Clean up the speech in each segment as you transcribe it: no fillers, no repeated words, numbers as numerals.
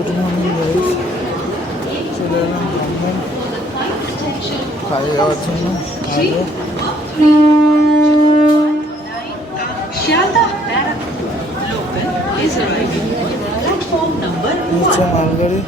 Good morning guys, চলে এলাম দমদম কাজে যাওয়ার জন্য। নিচে মালগাড়ি,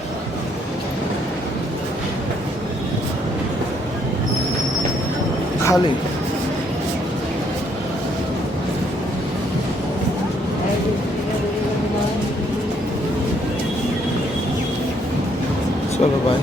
খালি। চলো ভাই,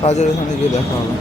কাজের এখানে গিয়ে দেখা হবে।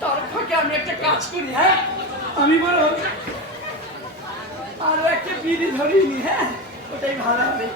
তার ফাঁকে আমি একটা কাজ করি, হ্যাঁ আমি বরং আরো একটা বিড়ি ধরিনি, হ্যাঁ ওটাই ভালো হবে।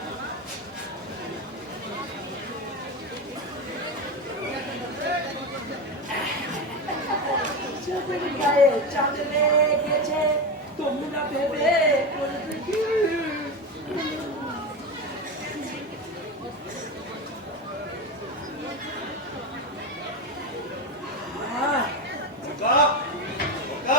গায়ে চাঁদ লেগেছে তোমরা ভেবে করবে কি?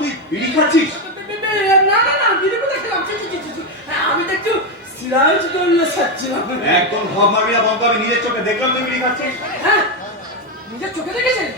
তুই বিড়ি খাচ্ছিস? না না না, বিড়ি কোথায় খেলাম? আমি তো একটু সিরাজ দৌড়িয়ে খাচ্ছিলাম। একদম ভাব মারবি না বঙ্কা, আমি নিজের চোখে দেখলাম তুই বিড়ি খাচ্ছিস। হ্যাঁ নিজের চোখে দেখেছেন?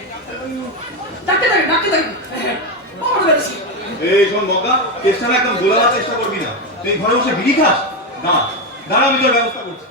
ডাক্তার দেখেন, ডাক্তার দেখেন। এই শোন বঙ্কা, চেষ্টা একদম ভোলাবার চেষ্টা করবি না। তুই ঘরে বসে বিড়ি খাস না? দাঁড়া, আমি তোর ব্যবস্থা করছি।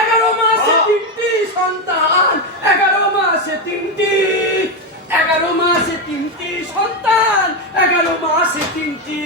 11 মাসে 3টি সন্তান, 11 মাসে 3টি, 11 মাসে 3টি সন্তান, 11 মাসে 3টি।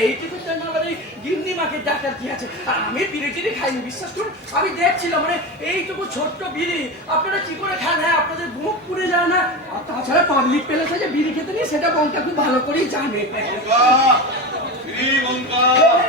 এইটুকু জন্য মানে গিন্নি মাকে ডাক্তার কি আছে। আর আমি বিড়ি টিড়ি খাইনি, বিশ্বাস করুন। আমি দেখছিলাম মানে এইটুকু ছোট্ট বিড়ি আপনারা কি করে খান? হ্যাঁ আপনাদের মুখ পুড়ে যায় না? আর তাছাড়া পাবলিক প্লেসে যে বিড়ি খেতে নিয়ে সেটা বঙ্কা খুব ভালো করেই জানে।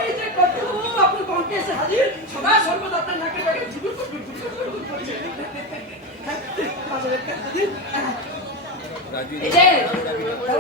এই যে কত আপনার বঙ্কে এসে হাজির, সদা সর্বদা আপনার নাকে ডাকে জীবন করছে। এই যে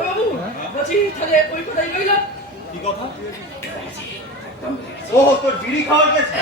বাবু বলছি, তাহলে ওই কোথায় রইল? কি কথা? ও তোর বিড়ি খাওয়ার গেছে।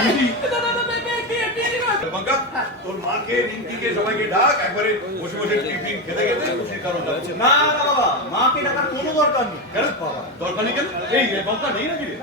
বঙ্কা, তোর মাকে রিঙ্কিকে সবাইকে ডাক, একবারে বসে বসে টিফিন খেতে খেতে খুশির কারণ আছে। না না বাবা, মাকে ডাকার কোনো দরকার নেই। কেন বাবা দরকার নেই? কেন? এই বঙ্কা নেই নাকি রে?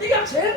ঠিক আছেন?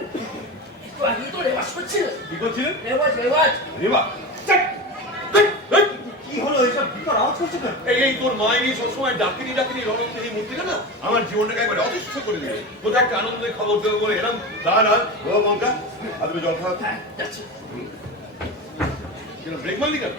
আমি তো রেওয়াজ করছি। কি করছিলেন? রেওয়াজ রেওয়াজ রেওয়াজ? কি হলো এইসব বিকট আওয়াজ করছে কেন? এই তোর মায়েরই সবসময় ডাকিনি ডাকিনি রঙ থেকে মূর্তিটা না আমার জীবনটাকে একবারে অতিষ্ঠ করে দিবে। কোথায় একটা আনন্দের খবর দেবো বলে এরম দাঁড়ান। ও বঙ্কা, তুমি জল খাওয়া ব্রেক মারলি কেন?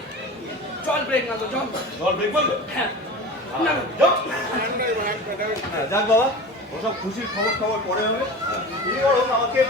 জল ব্রেক না তো জল জল ব্রেক মারলো? হ্যাঁ। যাক বাবা, ওসব খুশির খবর খবর পরে হবে। তুমি বলো আমাকে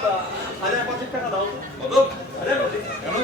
1000 টাকা দাও। কত? 1000 কেন?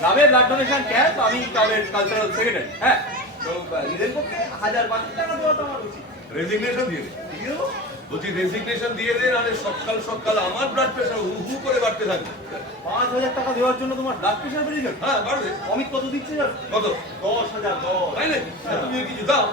গ্রামের ব্লাড ডোনেশন ক্যাম্প, আমি গ্রামের কালচারাল সেক্রেটারি। হ্যাঁ, তো ঈদের পক্ষে 1005 টাকা দেওয়া তো আমার উচিত। রেজিগনেশন দিয়ে দে। কি দেবো? বলছি রেজিগনেশন দিয়ে দে, নাহলে সকাল সকাল আমার ব্লাড প্রেশার হু হু করে বাড়তে থাকবে। 5000 টাকা দেওয়ার জন্য তোমার ব্লাড প্রেশার বেড়ে যাবে? হ্যাঁ বাড়বে। অমিত কত দিচ্ছে জানো? কত? 10,000। তাই না? তুমি কিছু দাও,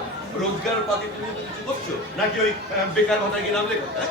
রোজগার পাতি তুমি কিছু করছো নাকি ওই বেকার ভাতা কি নাম লেখা? হ্যাঁ,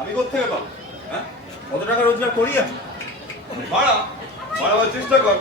আমি কোথেকে পাবো? হ্যাঁ, কত টাকা রোজগার করি আমি? বাড়াবার চেষ্টা কর।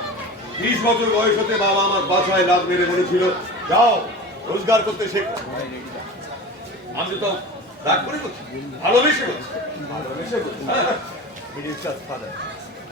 20 বছর বয়স হতে বাবা আমার বাসায় লাভ মেরে বলেছিল যাও রোজগার করতে শেখো। আমি তো রাগ করে করছি, ভালোবেসে করছি।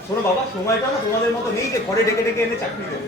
শোনো বাবা, সময়টা না তোমাদের মতো নেই যে ঘরে ডেকে ডেকে এনে চাকরি দেবে।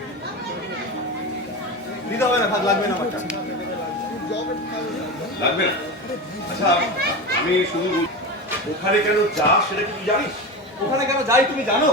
দিতে হবে না, ভাগ লাগবে না আমার টাকা। লাগবে না? আচ্ছা আমি শুধু ওখানে কেন যাস সেটা কি তুই জানিস? ওখানে কেন যাই তুমি জানো?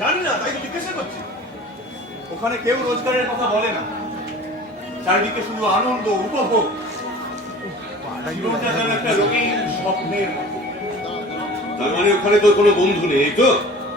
জানি না, তাই তো জিজ্ঞাসা করছি। ওখানে কেউ রোজগারের কথা বলে না, চারিদিকে শুধু আনন্দ উপভোগ। জীবনটা যেন একটা রঙিন স্বপ্নের। তার মানে ওখানে তো কোনো বন্ধু নেই তো?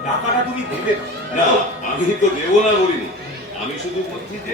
টাকাটা তুমি দেবে না? আমি তো দেবো না বলিনি, আমি শুধু বলছি যে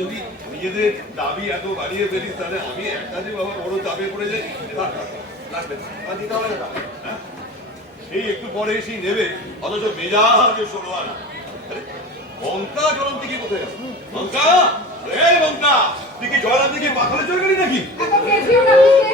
যদি নিজেদের দাবি এত বাড়িয়ে ফেলিস তাহলে আমি একটা যে বাবা বড় চাপে পড়ে যাই। দিতে হবে না, এই একটু পরে এসেই নেবে, অথচ মেজাজে 16 আনা। বঙ্কা জ্বলন্তি কি কোথায়? বঙ্কা এই বংটা তুই কি জল আনতে গিয়ে পাখালে চলে গেলি নাকি? এত চেঁচিও না পিসে,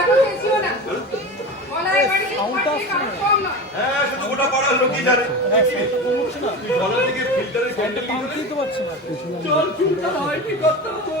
এত চেঁচিও না। গলায় বাড়ি তোমার কারণ কম নয়। হ্যাঁ শুধু গোটা পাড়ার লোকই জানে। তুই জল আনতে গিয়ে ফিল্টারের ক্যান্ডেল বুঝতে পারছি না জল ফিল্টার হয়নি কর্তাবাবু।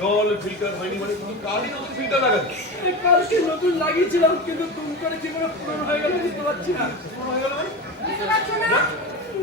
জল ফিল্টার হয়নি মানে তুমি কালই নতুন ফিল্টার লাগালি? এই কালকে নতুন লাগিয়েছিলাম কিন্তু তুম করে কি করে পুরনো হয়ে গেল বুঝতে পারছি না। হয়ে গেল মানে? বুঝতে পারছো না?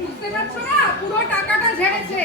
বুঝতে পারছো না? পুরো টাকাটা ঝেড়েছে।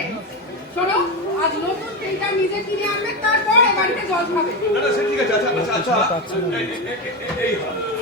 শোনো, আজ নতুন ফিল্টার নিজে কিনে আনবে, তারপর এ বাড়িতে জল খাবে। না না সে ঠিক আছে। আচ্ছা এই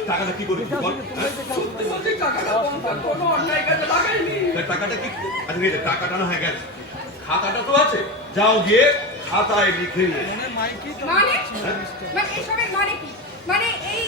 টাকাটা কি করি বল? হ্যাঁ? সত্যি বলছি টাকাটা বন্ধ, কোনো অন্যায় কাজে লাগাইনি। এই টাকাটা কি? আচ্ছা এই টাকাটা না হয়ে গেছে, খাতাটা তো আছে, যাও গিয়ে খাতায় লিখে নিয়ে এসো। মানে? মানে এসবের মানে কি? মানে এই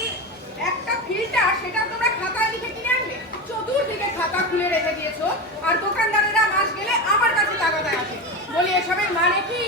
একটা ফিল্টার সেটা তোমরা খাতায় লিখে কিনে আনবে? চতুর্দিকে খাতা খুলে রেখে দিয়েছো, আর দোকানদারেরা মাস গেলে আমার কাছে টাকাটা আসে। বলি এসবের মানে কি?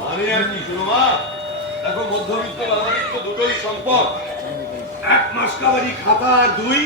মানে আর কি শোনো মা, দেখো মধ্যবিত্ত বাঙালির তো দুটোই সম্পদ, এক মাস কাবারি খাতা আর দুই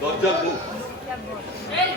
দরজার মুখ। এই,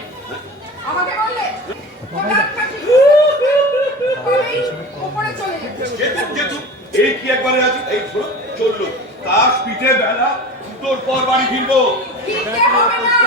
আমাকে বললে ওটা খাচ্ছি তবেই উপরে চলে যাবে। যেহেতু এই কি একবারে আছি, এই ধরো চললো তার পিঠে বেলা দুটোর পর বাড়ি ফিরবো। ফিরতে হবে না,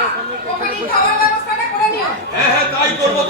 ওখানেই খাওয়ার ব্যবস্থাটা করে নিও। হ্যাঁ তাই করবো।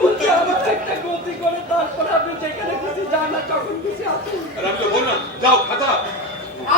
কিন্তু আমার একটা গতি করে তারপরে আপনি যেখানে খুশি যান না, যখন খুশি আসুন। আর আমি তো বললাম যাও খাতা,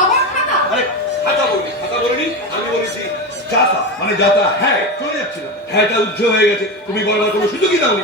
আবার খাতা? আরে খাতা বলিনি, আমি বলেছি যাতা, মানে যাতা। হ্যাঁ চলে যাচ্ছিল, হ্যাঁটা উজ্জ্ব হয়ে গেছে, তুমি বলবার কোনো সুযোগই দাওনি।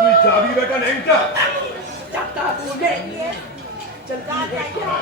তুই যাবি বেটা নেংটা? যাতা বলে চলতা দেখা।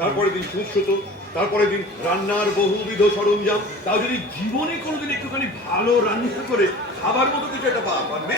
তারপরে দিন সুস্থ, তারপরে দিন রান্নার বহুবিধ সরঞ্জাম। তাও যদি জীবনে কোনোদিন একটুখানি ভালো রান্না করে খাবার মতো কিছু একটা পারবে,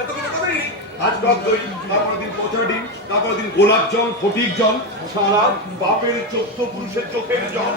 এত কোনো কথাই নেই। আজ টক দই, তারপরে দিন পচা ডিম, তারপরে দিন গোলাপ জল, ফটিক জল, সারা বাপের 14 পুরুষের চোখের জল।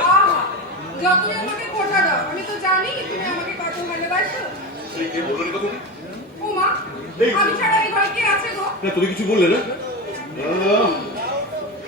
আহা, যতই আমাকে খোঁটা দাও, আমি তো জানি তুমি আমাকে কত ভালোবাসো। তুই কে বললি কথাটি? ও মা, আমি ছাড়া এই ঘরে কে আছে গো? না তুমি কিছু বললে না?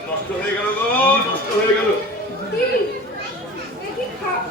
নষ্ট হয়ে গেল গো, নষ্ট হয়ে গেল। কি? এ কি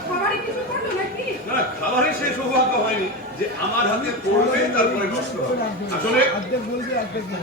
খাবারে কিছু করলো নাকি? না খাবারই শেষ সৌভাগ্য হয়নি যে আমার হাতে পড়বে তারপরে নষ্ট হবে। আসলে অর্ধেক বলবি অর্ধেক দিন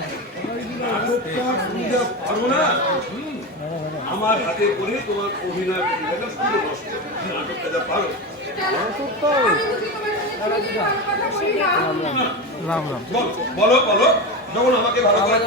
পারবো না। আমার হাতে পড়ে তোমার অভিনয় পুরো নষ্ট, নাটকটা যা পারো। কেন? আমি বুঝি তোমার সঙ্গে চিরদিন ভালো কথা বলি না? রাম বলো যখন আমাকে ভালো করে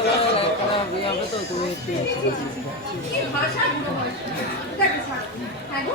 কি ভাষা বুড়ো বয়সে। দেখো ছাড়ো। হ্যাঁ গো?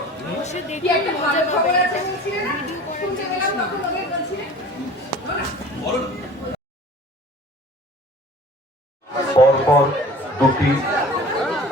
কি একটা ভালো খবর আছে বলছিলে না? শুনতে পেলাম তখন ওদের বলছিলে। বলো না। বলো পরপর দুটি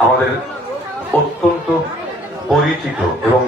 আমাদের অত্যন্ত পরিচিত এবং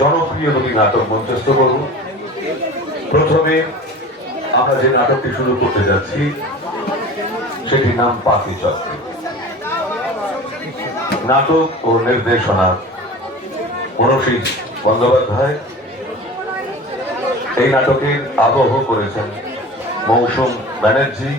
জনপ্রিয় দুটি নাটক মঞ্চস্থ করব। প্রথমে আমরা যে নাটকটি শুরু করতে যাচ্ছি সেটির নাম পাখি চক্র। নাটক ও নির্দেশনা মনসিক বন্দ্যোপাধ্যায়। এই নাটকের আবহ করেছেন মৌসুম ব্যানার্জি,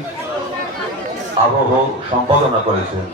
আবহ সম্পাদনা করেছেন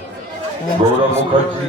গৌরব মুখার্জি,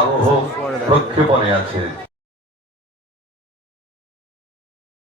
আবহ প্রক্ষেপণে আছে